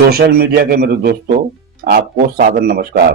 Social media के मेरे दोस्तों, आपको सादर नमस्कार।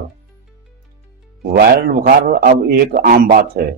वायरल बुखार अब एक आम बात है,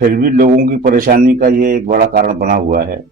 फिर भी लोगों की परेशानी का ये एक बड़ा कारण बना हुआ है।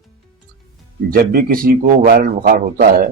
जब भी किसी को वायरल बुखार होता है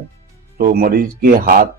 तो मरीज के हाथ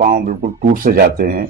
पांव बिल्कुल टूट से जाते हैं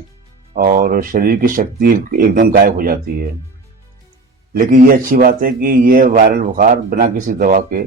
और शरीर की शक्ति एकदम गायब हो जाती है। लेकिन ये अच्छी बात है कि ये वायरल बुखार बिना किसी दवा के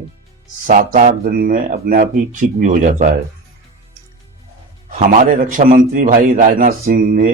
7-8 दिन में अपने आप ही ठीक भी हो जाता है। हमारे रक्षा मंत्री भाई राजनाथ सिंह ने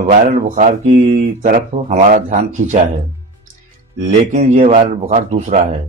वायरल बुखार की तरफ हमारा ध्यान खींचा है, लेकिन ये वायरल बुखार दूसरा है।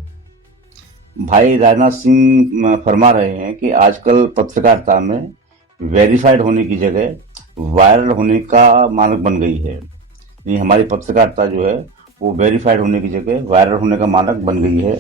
भाई राजनाथ सिंह फरमा रहे हैं कि आजकल पत्रकारिता में वेरीफाइड होने की जगह वायरल होने का मानक बन गई है। ये हमारी पत्रकारिता जो है वो वेरीफाइड होने की जगह वायरल होने का मानक बन गई है।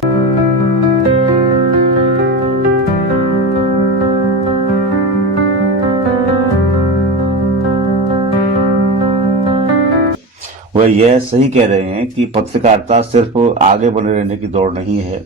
वह यह सही कह रहे हैं कि पत्रकारिता सिर्फ आगे बने रहने की दौड़ नहीं है,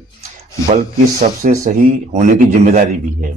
बल्कि सबसे सही होने की जिम्मेदारी भी है।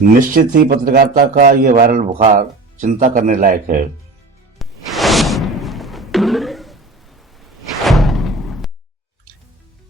निश्चित ही पत्रकारिता का यह वायरल बुखार चिंता करने लायक है।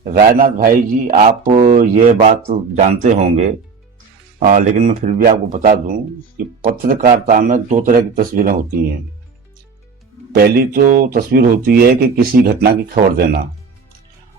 राजनाथ भाई जी, आप ये बात जानते होंगे, लेकिन मैं फिर भी आपको बता दूं कि पत्रकारिता में दो तरह की तस्वीरें होती हैं। पहली तो तस्वीर होती है कि किसी घटना की खबर देना,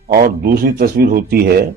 और दूसरी तस्वीर होती है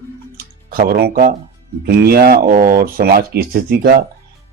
खबरों का दुनिया और समाज की स्थिति का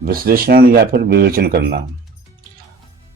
विश्लेषण या फिर विवेचन करना।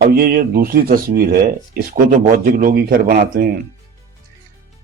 अब ये जो दूसरी तस्वीर है, इसको तो बौद्धिक लोग ही खैर बनाते हैं,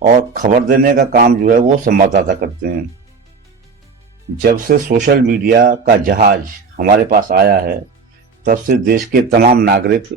और खबर देने का काम जो है वो संवाददाता करते हैं। जब से सोशल मीडिया का जहाज हमारे पास आया है, तब से देश के तमाम नागरिक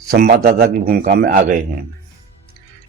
संवाददाता की भूमिका में आ गए हैं।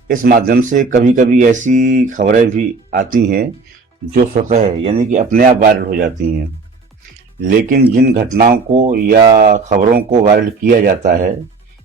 इस माध्यम से कभी कभी ऐसी खबरें भी आती हैं जो स्वतः यानी कि अपने आप वायरल हो जाती हैं, लेकिन जिन घटनाओं को या खबरों को वायरल किया जाता है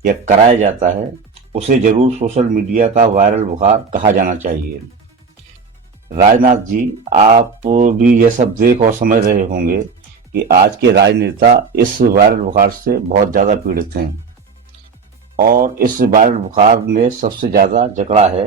या कराया जाता है, उसे जरूर सोशल मीडिया का वायरल बुखार कहा जाना चाहिए। राजनाथ जी, आप भी यह सब देख और समझ रहे होंगे कि आज के राजनेता इस वायरल बुखार से बहुत ज्यादा पीड़ित हैं, और इस वायरल बुखार ने सबसे ज्यादा जकड़ा है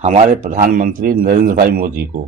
हमारे प्रधानमंत्री नरेंद्र भाई मोदी को।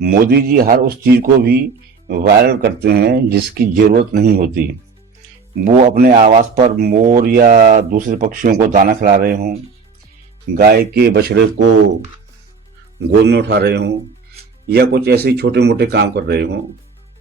मोदी जी हर उस चीज को भी वायरल करते हैं जिसकी जरूरत नहीं होती। वो अपने आवास पर मोर या दूसरे पक्षियों को दाना खिला रहे हों, गाय के बछड़े को गोद में उठा रहे हों, या कुछ ऐसे छोटे मोटे काम कर रहे हों,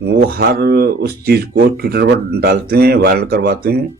वो हर उस चीज को ट्विटर पर डालते हैं, वायरल करवाते हैं,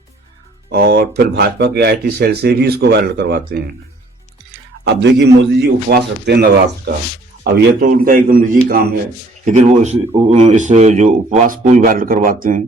और फिर भाजपा के आईटी सेल से भी इसको वायरल करवाते हैं। अब देखिए, मोदी जी उपवास रखते हैं नवरात्र का। अब ये तो उनका एकदम निजी काम है, लेकिन वो इस जो उपवास को भी वायरल करवाते हैं।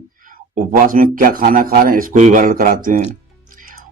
उपवास में क्या खाना खा रहे हैं इसको भी वायरल कराते हैं।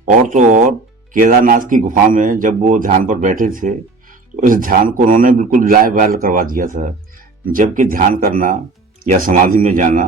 और तो और, केदारनाथ की गुफा में जब वो ध्यान पर बैठे थे, तो इस ध्यान को उन्होंने बिल्कुल लाइव वायरल करवा दिया था। जबकि ध्यान करना या समाधि में जाना,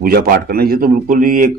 पूजा पाठ करना, ये तो बिल्कुल ही एक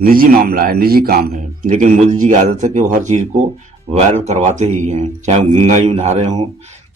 निजी मामला है, निजी काम है। लेकिन मोदी जी की आदत है कि वो हर चीज को वायरल करवाते ही हैं। चाहे गंगा जी में नहा रहे हों,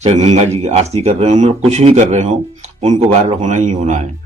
चाहे गंगा जी की आरती कर रहे हों, मतलब कुछ भी कर रहे हों, उनको वायरल होना ही होना है।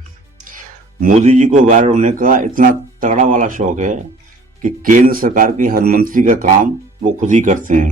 मोदी जी को वायरल होने का इतना तगड़ा वाला शौक है कि केंद्र सरकार के हर मंत्री का काम वो खुद ही करते हैं।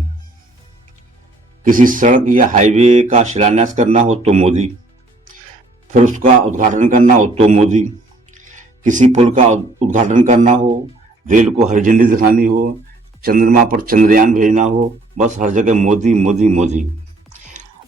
किसी सड़क या हाईवे का शिलान्यास करना हो तो मोदी, फिर उसका उद्घाटन करना हो तो मोदी, किसी पुल का उद्घाटन करना हो, रेल को हरी झंडी दिखानी हो, चंद्रमा पर चंद्रयान भेजना हो, बस हर जगह मोदी मोदी मोदी।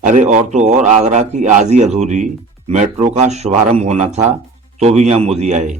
अरे और तो और, आगरा की आधी अधूरी मेट्रो का शुभारंभ होना था तो भी यहाँ मोदी आए।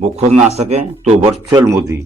वो खुद ना आ सके तो वर्चुअल मोदी,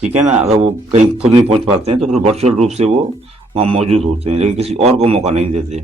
ठीक है ना। अगर वो कहीं खुद नहीं पहुंच पाते हैं तो फिर वर्चुअल रूप से वो वहां मौजूद होते हैं, लेकिन किसी और को मौका नहीं देते।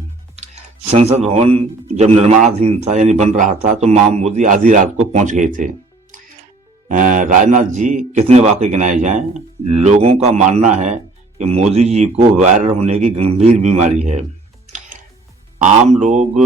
संसद भवन जब निर्माणाधीन था यानी बन रहा था, तो मां मोदी आधी रात को पहुंच गए थे। राजनाथ जी, कितने वाकई गिनाए जाएं, लोगों का मानना है कि मोदी जी को वायरल होने की गंभीर बीमारी है। आम लोग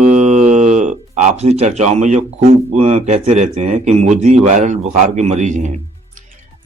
आपसी चर्चाओं में जो खूब कहते रहते हैं कि मोदी वायरल बुखार के मरीज हैं।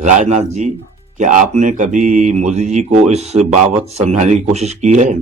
राजनाथ जी, क्या आपने कभी मोदी जी को इस बाबत समझाने की कोशिश की है?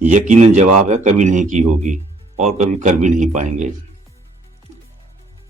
यकीनन जवाब है, कभी नहीं की होगी। और कभी कर भी नहीं पाएंगे।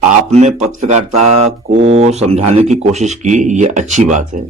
आपने पत्रकारिता को समझाने की कोशिश की, ये अच्छी बात है,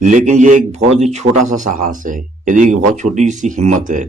लेकिन ये एक बहुत ही छोटा सा साहस है, यदि एक बहुत छोटी सी हिम्मत है।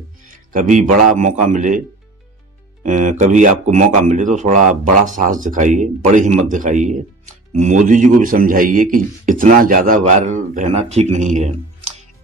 कभी बड़ा मौका मिले, कभी आपको मौका मिले तो थोड़ा बड़ा साहस दिखाइए, बड़ी हिम्मत दिखाइए। मोदी जी को भी समझाइए कि इतना ज़्यादा वायरल रहना ठीक नहीं है,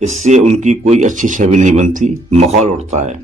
इससे उनकी कोई अच्छी छवि नहीं बनती, माहौल उठता है।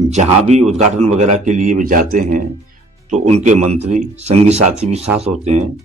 जहाँ भी उद्घाटन वगैरह के लिए वे जाते हैं तो उनके मंत्री संगी साथी भी साथ होते हैं,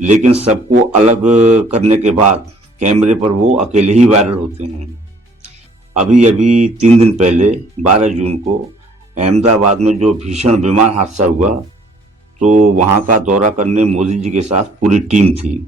लेकिन सबको अलग करने के बाद कैमरे पर वो अकेले ही वायरल होते हैं। अभी अभी 3 दिन पहले 12 जून को अहमदाबाद में जो भीषण विमान हादसा हुआ, तो वहां का दौरा करने मोदी जी के साथ पूरी टीम थी,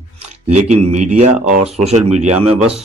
लेकिन मीडिया और सोशल मीडिया में बस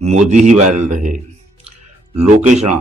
मोदी ही वायरल रहे। लोकेशणा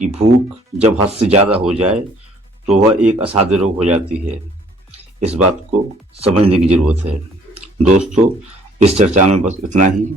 की भूख जब हद से ज्यादा हो जाए तो वह एक असाध्य रोग हो जाती है। इस बात को समझने की जरूरत है। दोस्तों, इस चर्चा में बस इतना ही।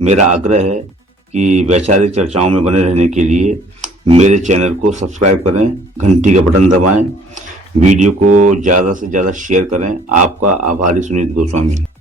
मेरा आग्रह है कि वैचारिक चर्चाओं में बने रहने के लिए मेरे चैनल को सब्सक्राइब करें, घंटी का बटन दबाएं, वीडियो को ज़्यादा से ज़्यादा शेयर करें। आपका आभारी सुनीत गोस्वामी।